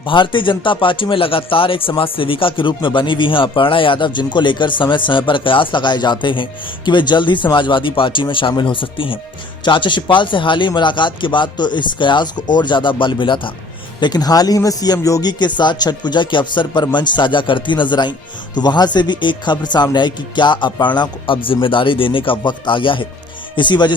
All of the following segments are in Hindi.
भारतीय जनता पार्टी में लगातार एक समाज सेविका के रूप में बनी हुई हैं अपर्णा यादव, जिनको लेकर समय समय पर कयास लगाए जाते हैं कि वे जल्द ही समाजवादी पार्टी में शामिल हो सकती हैं। चाचा शिवपाल से हाल ही मुलाकात के बाद तो इस कयास को और ज्यादा बल मिला था, लेकिन हाल ही में सीएम योगी के साथ छठ पूजा के अवसर पर मंच साझा करती नजर आई, तो वहां से भी एक खबर सामने आई कि क्या अपर्णा को अब जिम्मेदारी देने का वक्त आ गया है। इसी वजह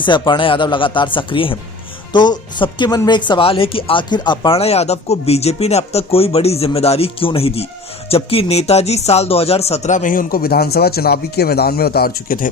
से अपर्णा यादव लगातार सक्रिय हैं। तो सबके मन में एक सवाल है कि आखिर अपर्णा यादव को बीजेपी ने अब तक कोई बड़ी जिम्मेदारी क्यों नहीं दी, जबकि नेताजी साल 2017 में ही उनको विधानसभा चुनाव के मैदान में उतार चुके थे।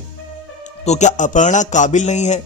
तो क्या अपर्णा काबिल नहीं है,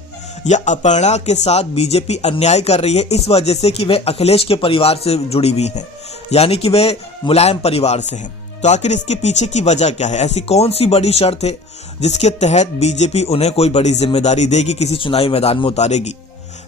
या अपर्णा के साथ बीजेपी अन्याय कर रही है इस वजह से कि वे अखिलेश के परिवार से जुड़ी हुई हैं, यानी कि वे मुलायम परिवार से हैं। तो आखिर इसके पीछे की वजह क्या है? ऐसी कौन सी बड़ी शर्त है जिसके तहत बीजेपी उन्हें कोई बड़ी जिम्मेदारी देगी, किसी चुनावी मैदान में उतारेगी?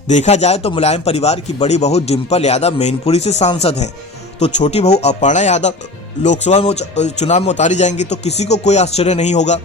देखा जाए तो मुलायम परिवार की बड़ी बहू डिंपल यादव मैनपुरी से सांसद हैं, तो छोटी बहू अपर्णा यादव लोकसभा में चुनाव में उतारी जाएंगी तो किसी को कोई आश्चर्य नहीं होगा।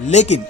लेकिन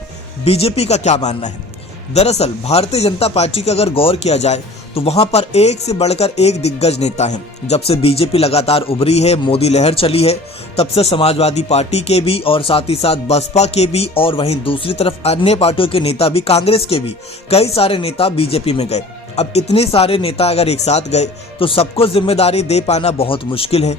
बीजेपी का क्या मानना है? दरअसल भारतीय जनता पार्टी का अगर गौर किया जाए तो वहां पर एक से बढ़कर एक दिग्गज नेता हैं। जब से बीजेपी लगातार उभरी है, मोदी लहर चली है, तब से समाजवादी पार्टी के भी और साथ ही साथ बसपा के भी, और वहीं दूसरी तरफ अन्य पार्टियों के नेता भी, कांग्रेस के भी कई सारे नेता बीजेपी में गए। अब इतने सारे नेता अगर एक साथ गए तो सबको जिम्मेदारी दे पाना बहुत मुश्किल है।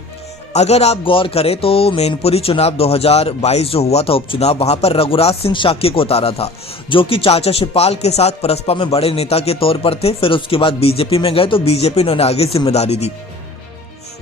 अगर आप गौर करें तो मैनपुरी चुनाव 2022 जो हुआ था उपचुनाव, वहां पर रघुराज सिंह शाक्य को उतारा था, जो कि चाचा शिवपाल के साथ परसपा में बड़े नेता के तौर पर थे। फिर उसके बाद बीजेपी में गए तो बीजेपी ने उन्हें आगे जिम्मेदारी दी।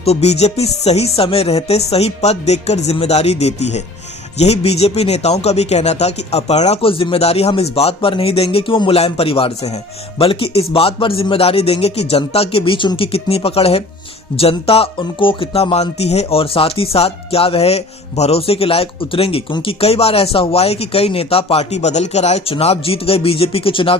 तो बीजेपी सही समय रहते सही पद देखकर जिम्मेदारी देती है। यही बीजेपी नेताओं का भी कहना था कि अपर्णा को जिम्मेदारी हम इस बात पर नहीं देंगे कि वो मुलायम परिवार से हैं, बल्कि इस बात पर जिम्मेदारी देंगे कि जनता के बीच उनकी कितनी पकड़ है, जनता उनको कितना मानती है, और साथ ही साथ क्या वह भरोसे के लायक उतरेंगे। क्योंकि कई बार ऐसा हुआ है कि कई नेता पार्टी बदल कर आए, चुनाव जीत गए बीजेपी के चुनाव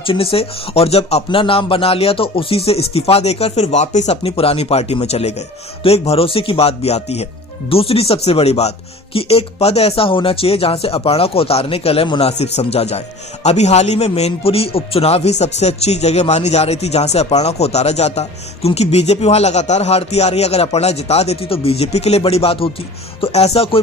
चिन्ह से, और जब अपना नाम बना लिया तो उसी से इस्तीफा देकर फिर वापस अपनी पुरानी पार्टी में चले गए। तो एक भरोसे की बात भी आती है। दूसरी सबसे बड़ी बात कि एक पद ऐसा होना चाहिए जहां से अपर्णा को उतारने के लिए मुनासिब समझा जाए। अभी हाल ही में मैनपुरी उपचुनाव ही सबसे अच्छी जगह मानी जा रही थी जहां से अपर्णा को उतारा जाता, क्योंकि बीजेपी वहां लगातार हारती आ रही है। अगर अपर्णा जिता देती तो बीजेपी के लिए बड़ी बात होती। तो ऐसा कोई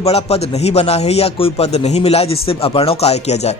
बड़ा पद नहीं बना है या कोई पद नहीं मिला है जिससे अपर्णा को आय किया जाए।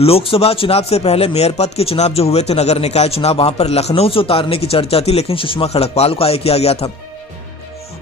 लोकसभा चुनाव से पहले मेयर पद के चुनाव जो हुए थे, नगर निकाय चुनाव, वहां पर लखनऊ से उतारने की चर्चा थी, लेकिन सुषमा खड़गपाल को आय किया गया था।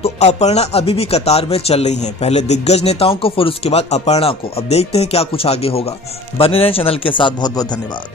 तो अपर्णा अभी भी कतार में चल रही हैं, पहले दिग्गज नेताओं को, फिर उसके बाद अपर्णा को। अब देखते हैं क्या कुछ आगे होगा। बने रहें चैनल के साथ। बहुत बहुत धन्यवाद।